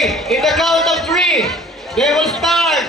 In the count of 3, they will start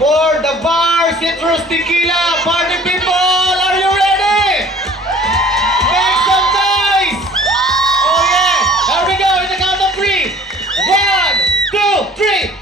for the Bar Citrus Tequila. Party people, are you ready? Make some noise! Oh yeah! Here we go, in the count of 3. 1, 2, 3!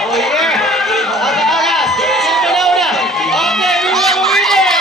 Oh yeah! Aga-agas! Sino ba nauna? Okay, we will have a winner!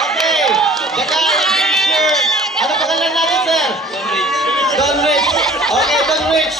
Okay, the guy in the shirt. Ano pangalan natin, sir? Don Rich. Okay, Don Rich.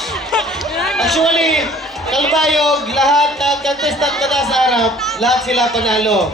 Actually, Kalbayog, lahat ng contestant na nasa harap, lahat sila panalo.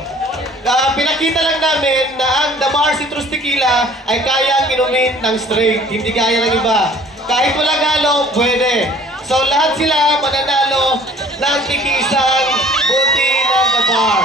Pinakita lang namin na ang The Bar Citrus Tequila ay kaya inumin ng straight, hindi kaya ng iba. Kahit walang halo, pwede. So lahat sila mananalo ng tikisang buti ng The Bar.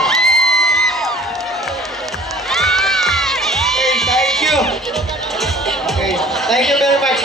Okay, thank you. Okay, thank you very much.